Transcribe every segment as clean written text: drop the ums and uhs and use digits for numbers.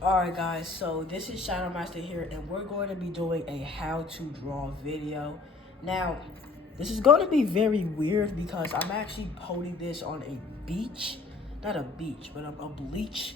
Alright guys, so this is Shadow Master here and we're going to be doing a how to draw video. Now, this is going to be very weird because I'm actually holding this on a beach. Not a beach, but a bleach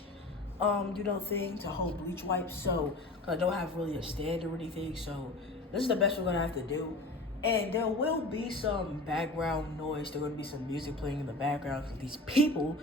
thing to hold bleach wipes. So, cause I don't have really a stand or anything, so this is the best we're going to have to do. And there will be some background noise. There will be some music playing in the background for these people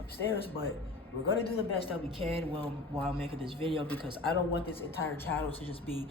upstairs, but we're gonna do the best that we can while making this video because I don't want this entire channel to just be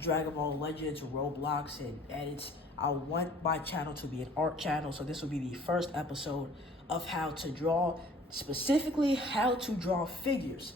Dragon Ball Legends, Roblox, and edits. I want my channel to be an art channel, so this will be the first episode of how to draw, specifically how to draw figures.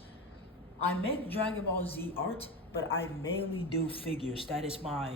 I make Dragon Ball Z art, but I mainly do figures. That's my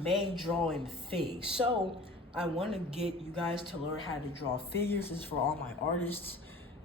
main drawing thing. So I want to get you guys to learn how to draw figures. This is for all my artists,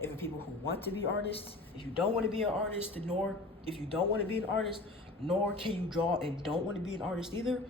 even people who want to be artists. If you don't want to be an artist, if you don't want to be an artist, nor can you draw and don't want to be an artist either,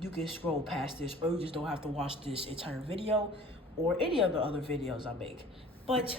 you can scroll past this, or you just don't have to watch this entire video or any of the other videos I make. But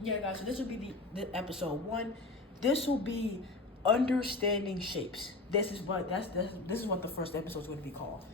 yeah, guys, so this will be the episode 1. This will be understanding shapes. This is what the first episode is going to be called.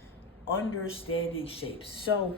Understanding shapes. So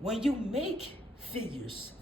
when you make figures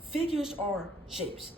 are shapes.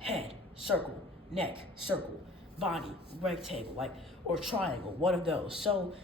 Head, circle, neck, circle, body, rectangle, or triangle, one of those. So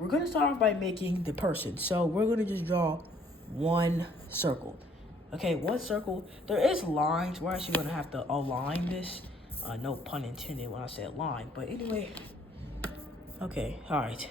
we're gonna start off by making the person. So we're gonna just draw one circle. Okay, one circle. There is lines. We're actually gonna have to align this. No pun intended when I said line, but anyway. Okay, all right.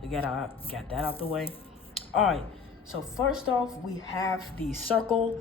We got that out the way. All right. So first off, we have the circle,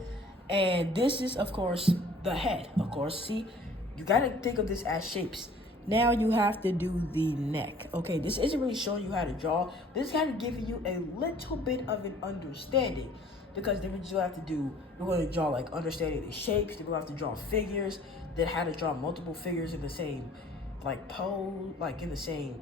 and this is of course the head. Of course, see, you gotta think of this as shapes. Now you have to do the neck. Okay, this isn't really showing you how to draw. This is kind of giving you a little bit of an understanding, because then what you have to do, you're going to draw like understanding the shapes. Then we're going to have to draw figures. Then how to draw multiple figures in the same pose, in the same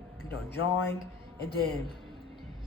drawing, and then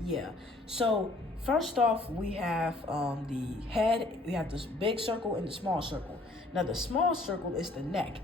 yeah. So first off, we have the head. We have this big circle and the small circle. Now the small circle is the neck.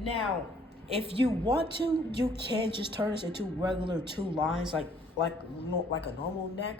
Now, if you want to, you can just turn this into regular 2 lines, like a normal neck.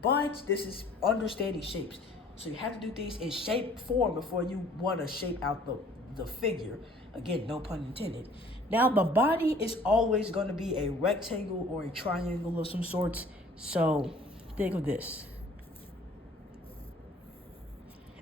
But this is understanding shapes. So you have to do things in shape form before you want to shape out the figure. Again, no pun intended. Now the body is always going to be a rectangle or a triangle of some sorts. So think of this.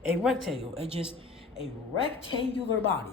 A rectangle, just a rectangular body.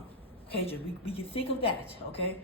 Okay, just we can think of that, okay?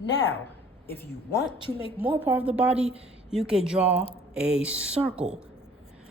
Now, if you want to make more part of the body, you can draw a circle.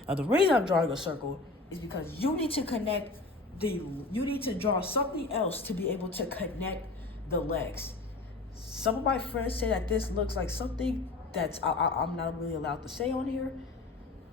Now the reason I'm drawing a circle is because you need to draw something else to be able to connect the legs. Some of my friends say that this looks like something that's I'm not really allowed to say on here,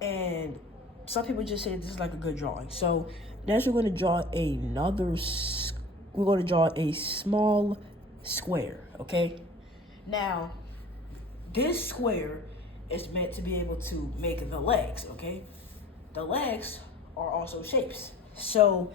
and some people just say this is like a good drawing. So next we're going to draw we're going to draw a small square. Okay, now this square is meant to be able to make the legs. Okay, the legs are also shapes. So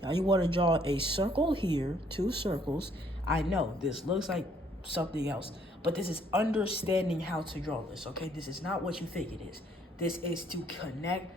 now you want to draw a circle here, 2 circles. I know this looks like something else, but this is understanding how to draw this, okay? This is not what you think it is. This is to connect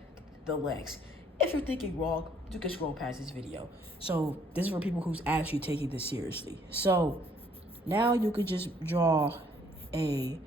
the legs. If you're thinking wrong, you can scroll past this video. So this is for people who's actually taking this seriously. So now you could just draw a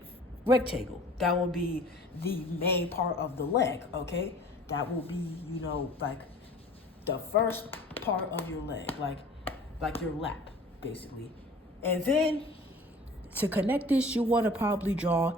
rectangle. That will be the main part of the leg, okay? That will be, like the first part of your leg, like your lap, basically. And then to connect this, you want to probably draw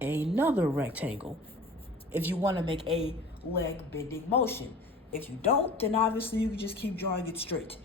another rectangle if you want to make a leg bending motion. If you don't, then obviously you can just keep drawing it straight.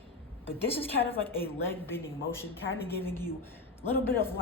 But this is kind of like a leg bending motion, kind of giving you a little bit of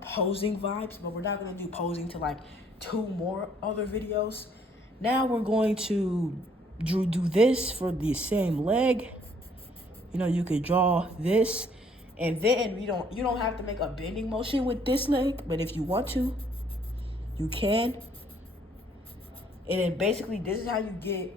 posing vibes, but we're not going to do posing to 2 more other videos. Now we're going to do this for the same leg. You could draw this, and then you don't have to make a bending motion with this leg, but if you want to, you can. And then basically this is how you get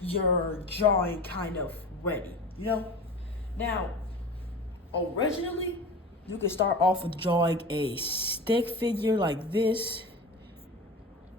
your drawing kind of ready. Now, originally, you can start off with drawing a stick figure like this,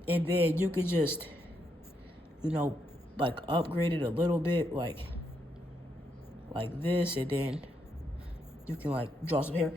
and then you could just, like upgrade it a little bit, like this, and then you can like draw some hair.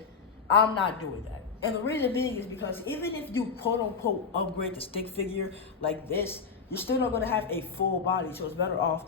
I'm not doing that. And the reason being is because even if you quote unquote upgrade the stick figure like this, you're still not gonna have a full body, so it's better off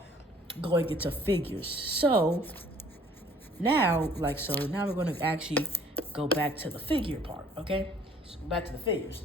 going into figures. So now we're gonna actually go back to the figure part, okay? So back to the figures.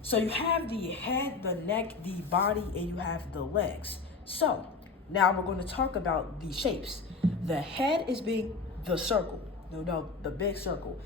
So you have the head, the neck, the body, and you have the legs. So now we're going to talk about the shapes. The head is being the circle, the big circle.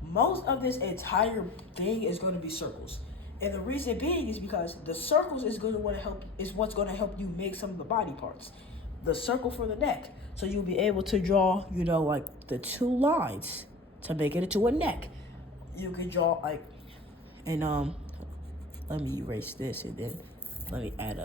Most of this entire thing is going to be circles. And the reason being is because the circles is what's going to help you make some of the body parts. The circle for the neck. So you'll be able to draw, like the two lines to make it into a neck. You can draw let me erase this and then let me add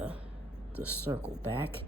the circle back.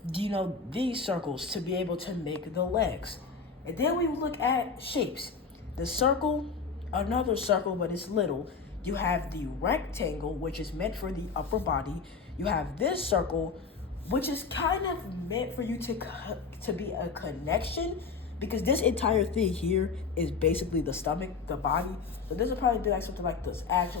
These circles to be able to make the legs. And then we look at shapes. The circle, another circle, but it's little. You have the rectangle, which is meant for the upper body. You have this circle, which is kind of meant for you to be a connection, because this entire thing here is basically the stomach, the body. So this will probably be like something like this, actual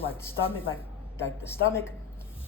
like the stomach, like the stomach,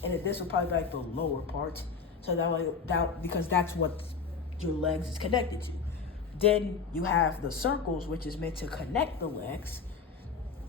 and then this will probably be like the lower part. So because that's what your legs is connected to. Then you have the circles, which is meant to connect the legs.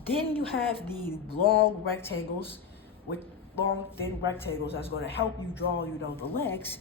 Then you have the long rectangles, with long thin rectangles that's going to help you draw, the legs.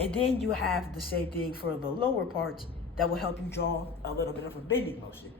And then you have the same thing for the lower part that will help you draw a little bit of a bending motion.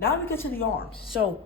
Now we get to the arms. So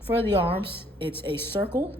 for the arms, it's a circle.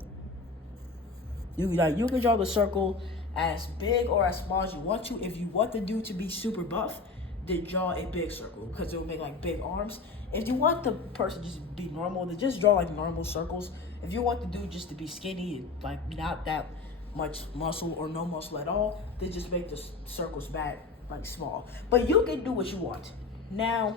You can draw the circle as big or as small as you want to. If you want the dude to be super buff, then draw a big circle because it will make like big arms. If you want the person just to be normal, then just draw like normal circles. If you want the dude just to be skinny and like not that much muscle or no muscle at all, then just make the circles back like small. But you can do what you want. Now,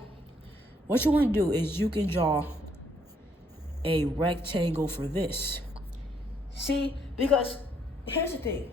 what you want to do is you can draw a rectangle for this. See, because here's the thing.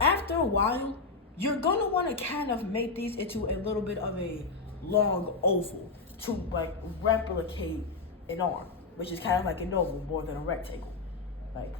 After a while, you're going to want to kind of make these into a little bit of a long oval to like replicate an arm, which is kind of like an oval more than a rectangle. Like,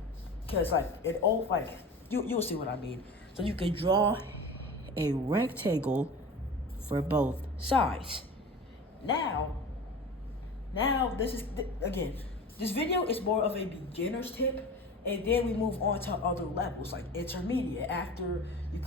because like an oval, like you'll see what I mean. So you can draw a rectangle for both sides. Now this is, again, this video is more of a beginner's tip. And then we move on to other levels, like intermediate. After you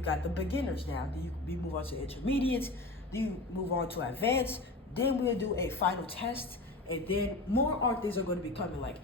got the beginners now. Then we move on to intermediates. Then you move on to advanced. Then we'll do a final test. And then more art things are going to be coming, like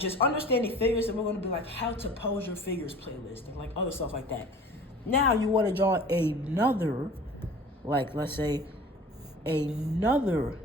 just understanding figures. And we're going to be like how to pose your figures playlist and like other stuff like that. Now you want to draw another, like let's say another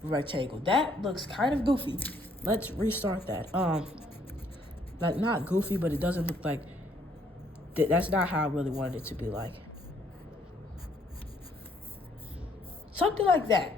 rectangle. That looks kind of goofy. Let's restart that. Like not goofy, but it doesn't look like that's not how I really wanted it to be like. Something like that.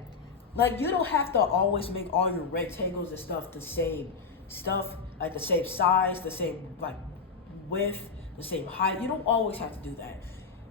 Like you don't have to always make all your rectangles and stuff the same stuff, like the same size, the same like width, the same height. You don't always have to do that.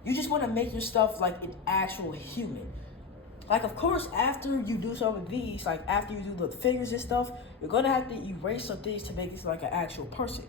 You just want to make your stuff like an actual human. Like, of course, after you do some of these, like after you do the figures and stuff, you're going to have to erase some things to make it like an actual person.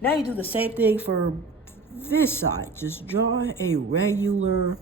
Now you do the same thing for this side. Just draw a regular,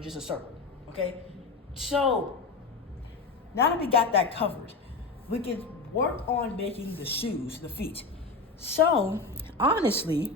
just a circle, okay? So, now that we got that covered, we can work on making the shoes, the feet. So, honestly,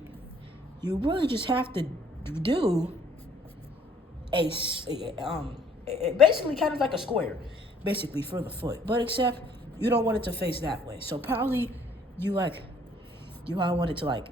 you really just have to do basically kind of like a square, basically for the foot, but except you don't want it to face that way. So probably you probably want it to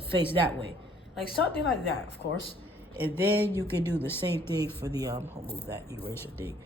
face that way, like something like that, of course. And then you can do the same thing for the I'll move that eraser thing.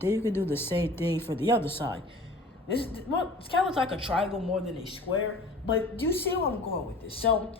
Then you can do the same thing for the other side. It's kind of like a triangle more than a square, but you see where I'm going with this. So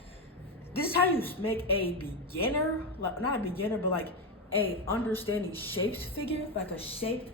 this is how you make a beginner, like not a beginner, but like a understanding shapes figure, like a shaped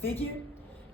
figure.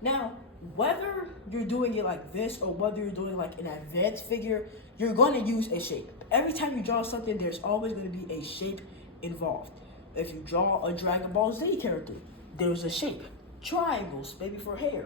Now, whether you're doing it like this or whether you're doing like an advanced figure, you're going to use a shape. Every time you draw something, there's always going to be a shape involved. If you draw a Dragon Ball Z character, there's a shape. Triangles, maybe for hair,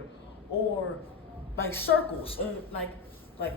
or like circles, like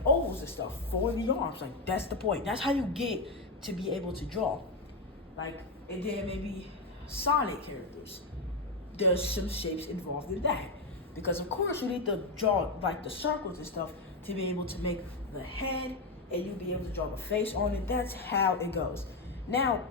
ovals and stuff for the arms. Like that's the point. That's how you get to be able to draw. Like, and then maybe Sonic characters. There's some shapes involved in that. Because of course you need to draw like the circles and stuff to be able to make the head, and you'll be able to draw the face on it. That's how it goes. Now,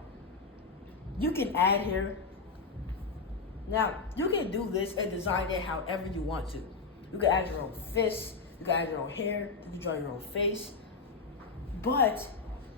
you can add hair. Now, you can do this and design it however you want to. You can add your own fists, you can add your own hair, you can draw your own face. But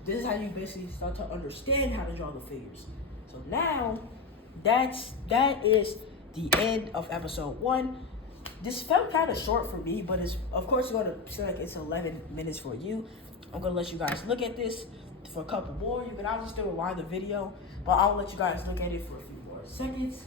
this is how you basically start to understand how to draw the figures. So now, that is the end of episode 1. This felt kind of short for me, but it's of course going to feel like it's 11 minutes for you. I'm going to let you guys look at this for a couple more. You can obviously still rewind the video, but I'll let you guys look at it for a few more seconds.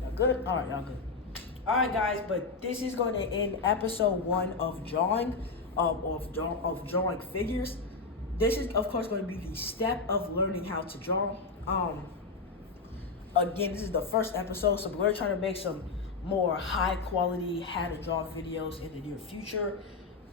Y'all good? All right, y'all good. All right, guys, but this is going to end episode 1 of drawing, of drawing figures. This is, of course, going to be the step of learning how to draw. Again, this is the first episode, so we're trying to make some more high-quality how to draw videos in the near future.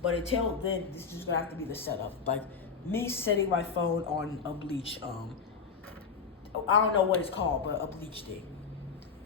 But until then, this is just going to have to be the setup. Like, me setting my phone on a bleach, I don't know what it's called, but a bleach thing.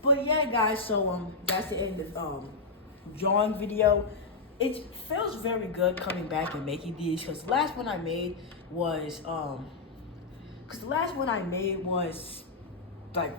But yeah, guys, so that's the end of drawing video. It feels very good coming back and making these, because the last one I made was like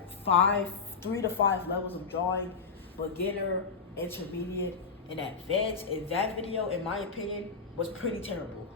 3 to 5 levels of drawing, beginner, intermediate, and advanced. And that video, in my opinion, was pretty terrible.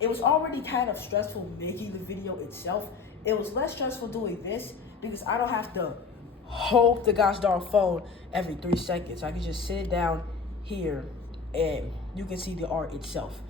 It was already kind of stressful making the video itself. It was less stressful doing this because I don't have to hold the gosh darn phone every 3 seconds. I can just sit it down here and you can see the art itself.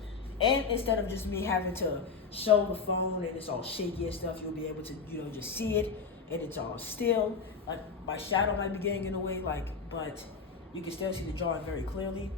And instead of just me having to show the phone and it's all shaky and stuff, you'll be able to, just see it and it's all still. Like, my shadow might be getting in the way, but you can still see the drawing very clearly.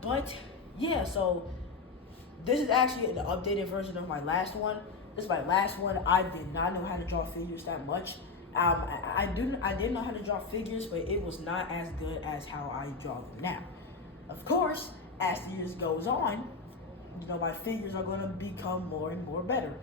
But yeah, so this is actually an updated version of my last one. This is my last one. I did not know how to draw figures that much. I did know how to draw figures, but it was not as good as how I draw them now. Of course, as the years goes on, my figures are going to become more and more better.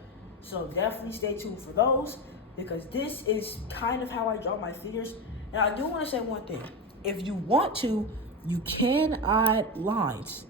So definitely stay tuned for those, because this is kind of how I draw my figures. Now, I do want to say one thing. If you want to, you can add lines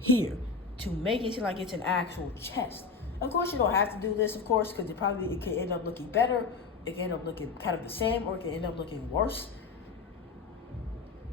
here to make it seem like it's an actual chest. Of course, you don't have to do this, of course, because it can end up looking better. It can end up looking kind of the same, or it can end up looking worse.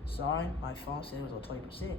Sorry, my phone said it was on 20%.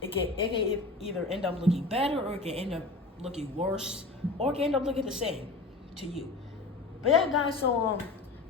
It can either end up looking better, or it can end up looking worse, or it can end up looking the same to you. But yeah, guys, so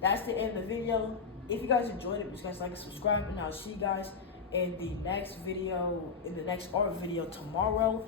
that's the end of the video. If you guys enjoyed it, please guys like and subscribe, and I'll see you guys in the next video, in the next art video tomorrow.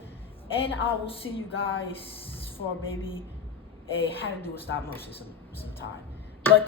And I will see you guys for maybe a how to do a stop motion sometime. But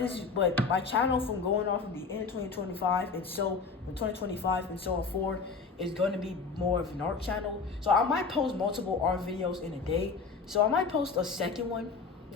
my channel from going off of the end of 2025 and so from 2025 and so on forward is going to be more of an art channel. So I might post multiple art videos in a day. So I might post a second one,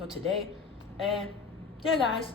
today. And yeah, guys,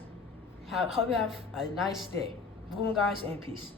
hope you have a nice day. Boom, guys, and peace.